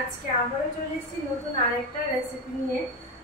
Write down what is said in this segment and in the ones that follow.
আজকে আবারও চলে এসেছি নতুন আরেকটা রেসিপি নিয়ে।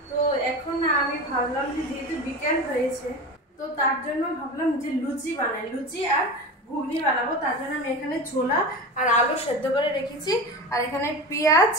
তো এখন আমি ভাবলাম যে যেহেতু বিকেল হয়েছে তো তার জন্য ভাবলাম যে লুচি বানাই, লুচি আর ঘুগনি বানাবো। তার জন্য আমি এখানে ছোলা আর আলু সেদ্ধ করে রেখেছি, আর এখানে পেঁয়াজ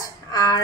আর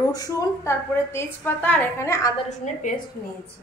রসুন, তারপরে তেজপাতা, আর এখানে আদা রসুনের পেস্ট নিয়েছি,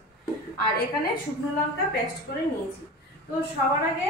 আর এখানে শুকনো লঙ্কা পেস্ট করে নিয়েছি। তো সবার আগে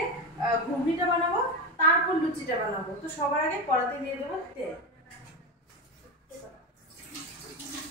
ঘুগনিটা বানাবো, তারপর লুচিটা বানাবো। তো সবার আগে কড়াতে দিয়ে দেবো তেল।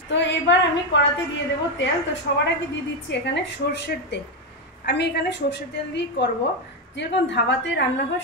তো এবার আমি কড়াতে দিয়ে দেবো তেল। তো সবার আগে দিয়ে দিচ্ছি এখানে সর্ষের তেল। আমি এখানে সর্ষের তেল দিয়ে করব, যেরকম ধাবাতে রান্না হয়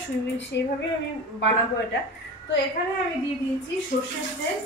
সেইভাবেই আমি বানাবো এটা। তো এখানে আমি দিয়ে দিয়েছি সর্ষের তেল।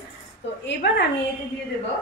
তো এবার আমি এতে দিয়ে দেবো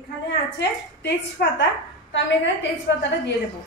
এখানে আছে তেজপাতা। তো আমি এখানে তেজপাতাটা দিয়ে দেবো,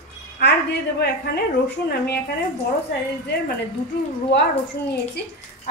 আর দিয়ে দেবো এখানে রসুন। আমি এখানে বড় সাইজের মানে দুটো রোয়া রসুন নিয়েছি,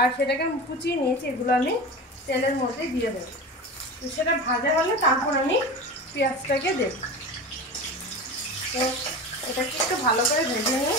আর সেটাকে আমি কুচিয়ে নিয়েছি। এগুলো আমি তেলের মধ্যে দিয়ে দেবো। তো সেটা ভাজা হলে তারপর আমি পেঁয়াজটাকে দেব। তো এটাকে একটু ভালো করে ভেজে নিই।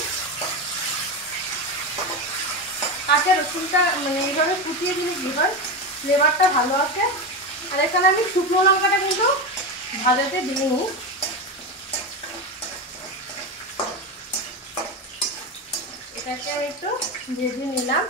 কাঁচা রসুনটা মানে এইভাবে কুচিয়ে দিলে কী হয়, ফ্লেভারটা ভালো আসে। আর এখানে আমি শুকনো লঙ্কাটা কিন্তু ভাজাতে দিইনি। এটাকে আমি একটু ভেজে নিলাম।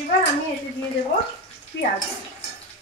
এবার আমি এতে দিয়ে দেবো পেঁয়াজ।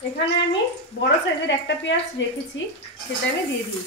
এখানে আমি বড় সাইজের একটা পেঁয়াজ রেখেছি, সেটা আমি দিয়ে দিই।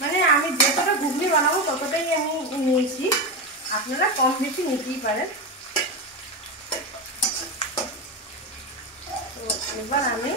মানে আমি যতটা ঘুগনি বানাবো ততটাই আমি নিয়েছি, আপনারা কম বেশি নিতেই পারেন। তো এবার আমি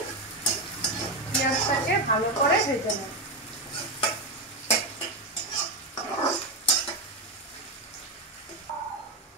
পেঁয়াজটাকে ভালো করে ভেজে নেব।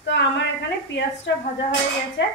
তো আমার এখানে পেঁয়াজটা ভাজা হয়ে গেছে।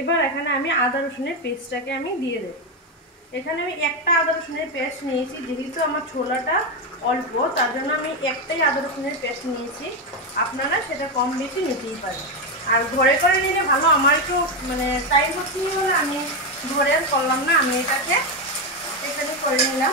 এবার এখানে আমি আদা রসুনের পেস্টটাকে আমি দিয়ে দেব। এখানে আমি একটা আদা রসুনের পেস্ট নিয়েছি, যেহেতু আমার ছোলাটা অল্প তার জন্য আমি একটাই আদা রসুনের পেস্ট নিয়েছি। আপনারা সেটা কম বেশি নিতেই পারেন, আর ঘরে করে নিলে ভালো। আমার একটু মানে টাইম হচ্ছে বলে আমি ঘরে আর করলাম না, আমি এটাকে এখানে করে নিলাম।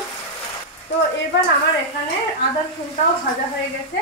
তো এবার আমার এখানে আদা রসুনটাও ভাজা হয়ে গেছে।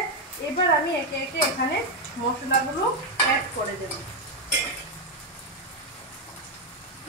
এবার আমি একে একে এখানে মশলাগুলো অ্যাড করে দেব।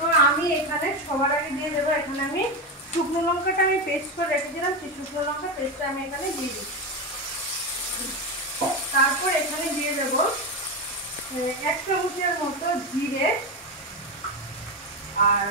তো আমি এখানে সবার আগে দিয়ে দেবো, এখানে আমি শুকনো লঙ্কাটা আমি পেস্ট করে রেখেছিলাম, সেই শুকনো লঙ্কা পেস্টটা আমি এখানে দিয়ে দিই। তারপর এখানে দিয়ে দেব 1 চামচের মতো জিরে, আর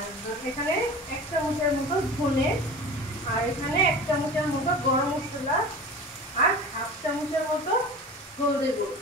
এখানে 1 চামচের মতো ধনে, আর এখানে 1 চামচের মতো গরম মশলা, আর 1/2 চামচের মতো হলদি গুঁড়ো,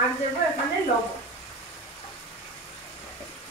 আর দেবো এখানে লবণ।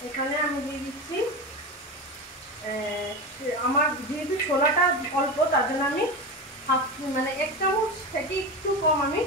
এখানে আমি দিয়ে দিচ্ছি আমার যেহেতু ছোলাটা অল্প তার জন্য আমি মানে 1 চামচ থেকে একটু কম আমি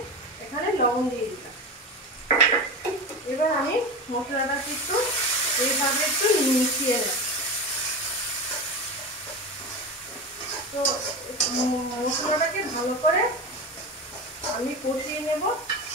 এখানে লবণ দিয়ে দিলাম। এবার আমি মশলাটাকে একটু এইভাবে একটু মিশিয়ে নেব। তো মশলাটাকে ভালো করে আমি কষিয়ে নেব,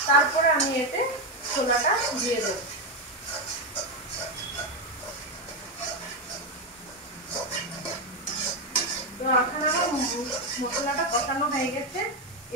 তারপরে আমি এতে ছোলাটা দিয়ে দেব। তো এখন আমার মশলাটা কষানো হয়ে গেছে।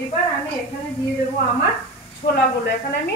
এবার আমি এখানে দিয়ে দেবো আমার ছোলাগুলো। এখানে আমি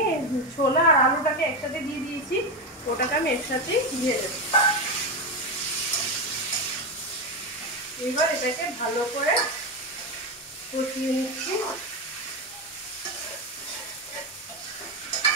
ছোলা আর আলুটাকে একসাথে দিয়ে দিয়েছি, ওটাকে আমি একসাথেই দিয়ে দেবো। এবার এটাকে ভালো করে কষিয়ে নিচ্ছি।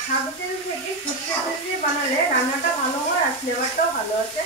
সাদা তেল থেকে সরষের তেল দিয়ে বানালে রান্নাটা ভালো হয় আর ফ্লেভারটাও ভালো আছে।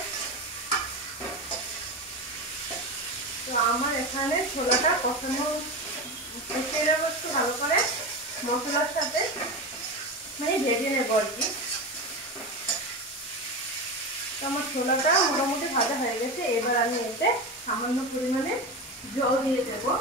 তো আমার এখানে ছোলাটা কষানো কষিয়ে নেবো একটু ভালো করে মশলার সাথে, মানে ভেজে নেবো আর কি। তো আমার ছোলাটা মোটামুটি ভাজা হয়ে গেছে। এবার আমি এতে সামান্য পরিমাণে জল দিয়ে দেবো।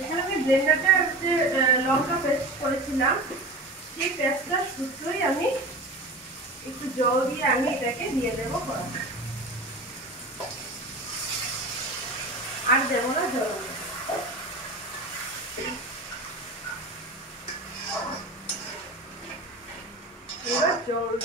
এখানে আমি ব্লেন্ডারটা যে লঙ্কা পেস্ট করেছিলাম সেই পেস্টটা শুদ্ধই আমি একটু জল দিয়ে আমি এটাকে দিয়ে দেবো কড়াতে, আর দেবো না জল। এবার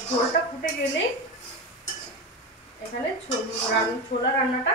ঝোলটা ফুটে গেলেই এখানে ছোলা রান্নাটা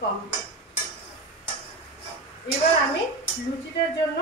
কমপ্লিট। এবার আমি লুচিটার জন্য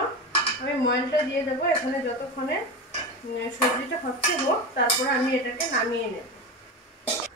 আমি ময়দাটা দিয়ে দেবো। এখানে যতক্ষণে সবজিটা হচ্ছে হোক, তারপরে আমি এটাকে নামিয়ে নেব।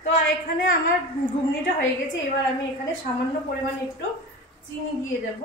তো এখানে আমার ঘুগনিটা হয়ে গেছে। এবার আমি এখানে সামান্য পরিমাণে একটু চিনি দিয়ে দেব,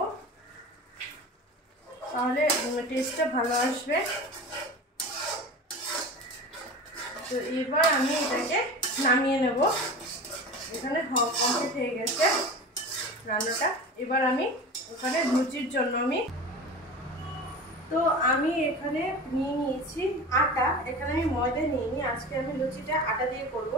তাহলে টেস্টটা ভালো আসবে। তো এবার আমি এটাকে নামিয়ে নেব। এখানে কমপ্লিট হয়ে গেছে রান্নাটা। এবার আমি ওখানে লুচির জন্য আমি এখানে নিয়ে নিয়েছি আটা। এখানে আমি ময়দা নিইনি, আজকে আমি লুচিটা আটা দিয়ে করব।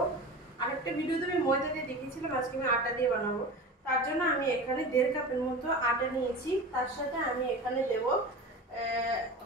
আরেকটা ভিডিওতে আমি ময়দা দিয়ে দেখিয়েছিলাম, আজকে আমি আটা দিয়ে বানাবো। তার জন্য আমি এখানে 1.5 কাপের মতো আটা নিয়েছি। তার সাথে আমি এখানে দেব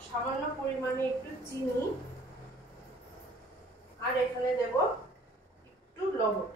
সামান্য পরিমাণে একটু চিনি, আর এখানে দেব একটু লবণ।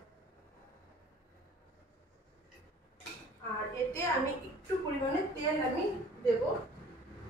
আর এতে আমি একটু পরিমাণে তেল আমি দেব।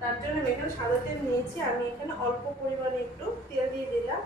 তার জন্য আমি এখানে সাদা তেল নিয়েছি, আমি এখানে অল্প পরিমাণে একটু তেল দিয়ে দিলাম।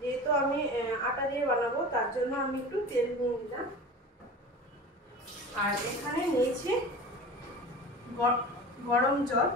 যেহেতু আমি আটা দিয়ে বানাবো তার জন্য আমি একটু তেল নিয়ে নিলাম। আর এখানে নিয়েছি গরম জল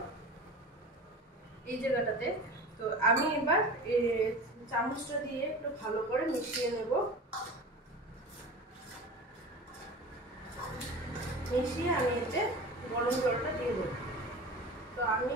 এই জায়গাটাতে। তো আমি এবার চামচটা দিয়ে একটু ভালো করে মিশিয়ে নেব। মিশিয়ে আমি এতে গরম জলটা দিয়ে দেবো। তো আমি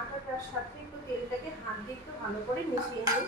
আটাটার সাথে একটু তেলটাকে হাত দিয়ে একটু ভালো করে মিশিয়ে নিই।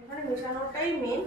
এখানে মেশানোটাই মেন।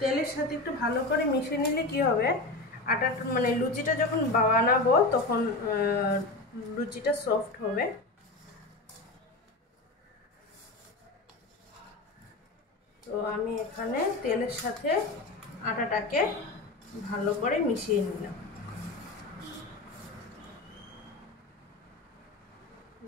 তেলের সাথে একটু ভালো করে মিশিয়ে নিলে কি হবে, আটাটা মানে লুচিটা যখন বানাবো তখন লুচিটা সফট হবে। তো আমি এখানে তেলের সাথে আটাটাকে ভালো করে মিশিয়ে নিলাম।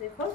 দেখুন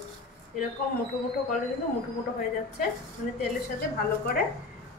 এরকম মুঠো মুঠো করলে কিন্তু মুঠো মুঠো হয়ে যাচ্ছে, মানে তেলের সাথে ভালো করে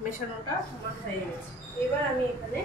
মেশানোটা আমার হয়ে গেছে। এবার আমি এখানে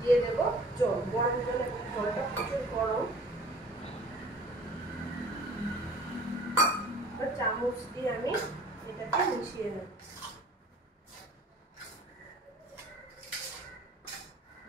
দিয়ে দেব জল, গরম জল, এবং জলটা প্রচুর গরম। চামচ দিয়ে আমি এটাকে মিশিয়ে নেব।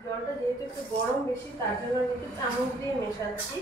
জলটা যেহেতু একটু গরম বেশি তার জন্য আমি একটু চামচ দিয়ে মেশাচ্ছি।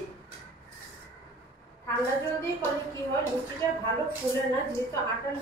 ঠান্ডা জল দিয়ে করলে কি হয়, লুচিটা ভালো ফুলে না। যেহেতু আটার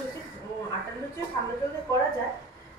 লুচি ঠান্ডা জল দিয়ে করা যায়,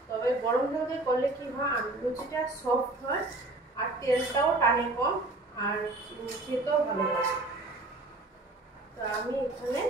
তবে গরম জল দিয়ে করলে কি হয়, লুচিটা সফট হয় আর তেলটাও টানে কম, আর খেতেও ভালো হয়। তো আমি এখানে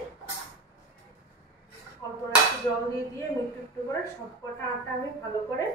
অল্প একটু জল দিয়ে আমি একটু একটু করে সবকটা আটা আমি ভালো করে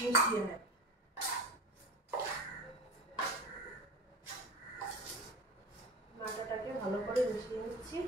মিশিয়ে নেব। আটাটাকে ভালো করে মিশিয়ে নিচ্ছি।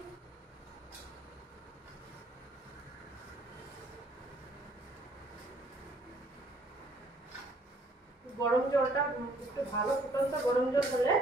গরম জলটা একটু ভালো ফুটন্ত গরম জল হলে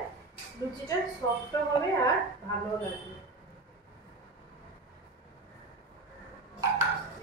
লুচিটা সফট হবে আর ভালো লাগবে।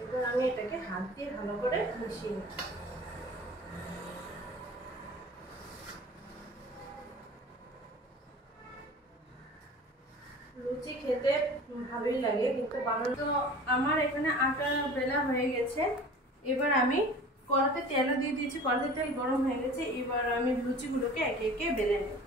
এবার আমি এটাকে হাত দিয়ে ভালো করে মিশিয়ে নিই। লুচি খেতে ভালোই লাগে, কিন্তু বানানো। তো আমার এখানে আটা বেলা হয়ে গেছে। এবার আমি কড়াতে তেলও দিয়ে দিয়েছি, কড়াতে তেল গরম হয়ে গেছে। এবার আমি লুচিগুলোকে একে একে বেলে নেব।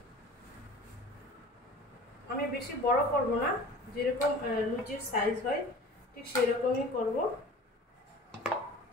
আমি বেশি বড় করব না, যেরকম লুচির সাইজ হয় ঠিক সেরকমই করব।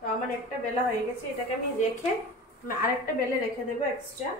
তো আমার একটা বেলা হয়ে গেছে, এটাকে আমি রেখে আরেকটা বেলে রেখে দেবো এক্সট্রা।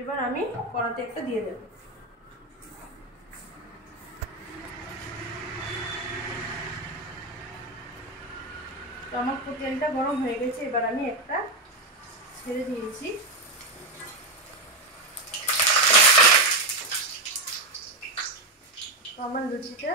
এবার আমি কড়াতে একটা দিয়ে দেব। তো আমার তেলটা গরম হয়ে গেছে, এবার আমি একটা ছেড়ে দিয়েছি। তো আমার লুচিটা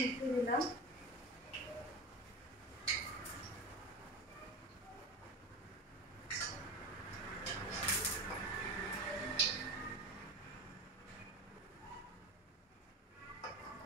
উল্টে দিলাম।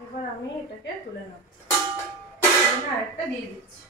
এবার আমি এটাকে তুলে নেব, আরেকটা দিয়ে দিচ্ছি।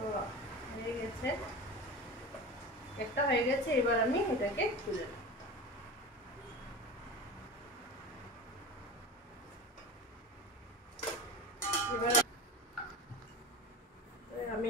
তো হয়ে গেছে, একটা হয়ে গেছে। এবার আমি এটাকে তুলে নেব। এবার আমি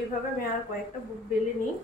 এইভাবে আমি আর কয়েকটা বেলে নিই,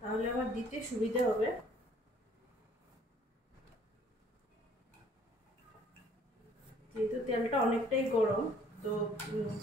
তাহলে আমার দিতে সুবিধা হবে। যেহেতু তেলটা অনেকটাই গরম, তো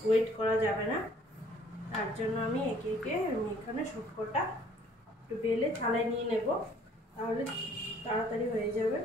ওয়েট করা যাবে না, তার জন্য আমি একে একে এখানে সবকটা একটু বেলে থালায় নিয়ে নেব, তাহলে তাড়াতাড়ি হয়ে যাবে।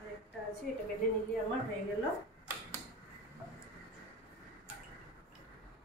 আরেকটা আছে, এটা বেলে নিলে আমার হয়ে গেল।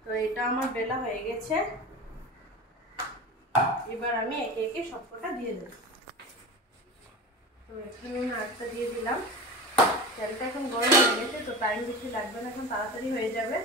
তো এটা আমার বেলা হয়ে গেছে। এবার আমি একে একে সবকটা দিয়ে দেব। তো এখানে আমি আটটা দিয়ে দিলাম। তেলটা এখন গরম হয়ে গেছে, তো টাইম বেশি লাগবে না, এখন তাড়াতাড়ি হয়ে যাবে।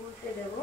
উল্টে দেব।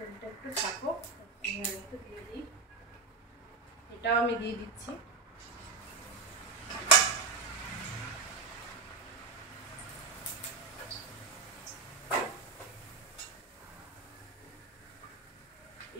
তেলটা একটু থাকো, একটু দিয়ে দিই। এটাও আমি দিয়ে দিচ্ছি।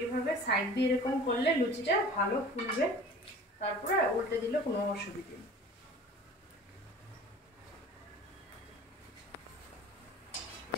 এভাবে সাইড দিয়ে এরকম করলে লুচিটা ভালো ফুলবে, তারপরে উল্টে দিলে কোনো অসুবিধা নেই।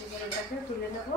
এবার এটাকে তুলে নেব।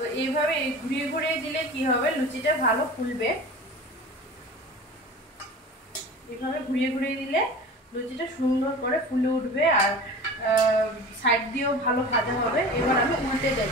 তো এইভাবে ঘুরিয়ে ঘুরিয়ে দিলে কি হবে, লুচিটা ভালো ফুলবে। এইভাবে ঘুরিয়ে ঘুরিয়ে দিলে লুচিটা সুন্দর করে ফুলে উঠবে, আর সাইড দিয়েও ভালো ভাজা হবে। এবার আমি উল্টে দেব।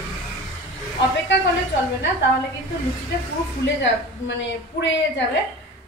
অপেক্ষা করলে চলবে না, তাহলে কিন্তু লুচিটা পুরো ফুলে যাবে, মানে পুড়ে যাবে।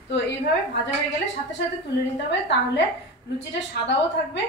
তো এইভাবে ভাজা হয়ে গেলে সাথে সাথে তুলে নিতে হবে, তাহলে লুচিটা সাদাও থাকবে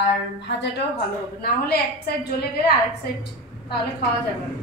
আর ভাজাটাও ভালো হবে। না হলে এক সাইড জ্বলে গেলে আরেক সাইড তাহলে খাওয়া যাবে না।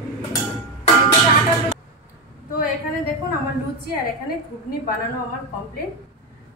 তো এখানে দেখুন আমার লুচি আর এখানে ঘুগনি বানানো আমার কমপ্লিট।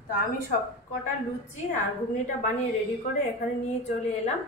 তো আমি সব কটা লুচি আর ঘুগনিটা বানিয়ে রেডি করে এখানে নিয়ে চলে এলাম।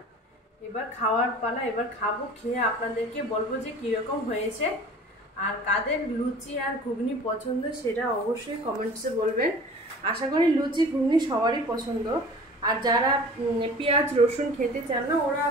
এবার খাওয়ার পালা, এবার খাবো, খেয়ে আপনাদেরকে বলবো যে কীরকম হয়েছে। আর কাদের লুচি আর ঘুগনি পছন্দ সেটা অবশ্যই কমেন্টসে বলবেন। আশা করি লুচি ঘুগনি সবারই পছন্দ। আর যারা পেঁয়াজ রসুন খেতে চান না, ওরা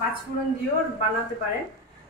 পাঁচফোড়ন দিয়েও বানাতে পারেন।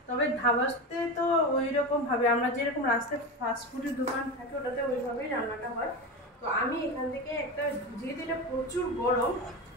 তবে ধাবাতে তো ওই রকমভাবে আমরা যেরকম রাস্তায় ফাস্টফুডের দোকান থাকে ওটাতে ওইভাবেই রান্নাটা হয়। তো আমি এখান থেকে একটা, যেহেতু এটা প্রচুর গরম,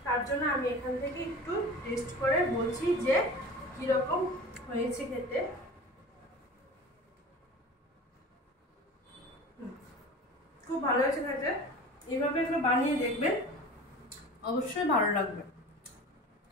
তার জন্য আমি এখান থেকে একটু টেস্ট করে বলছি যে কীরকম হয়েছে খেতে। খুব ভালো হয়েছে খেতে। এইভাবে একটু বানিয়ে দেখবেন, অবশ্যই ভালো লাগবে।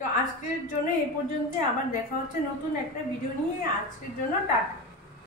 তো আজকের জন্য এই পর্যন্ত, আবার দেখা হচ্ছে নতুন একটা ভিডিও নিয়ে। আজকের জন্য টাটা।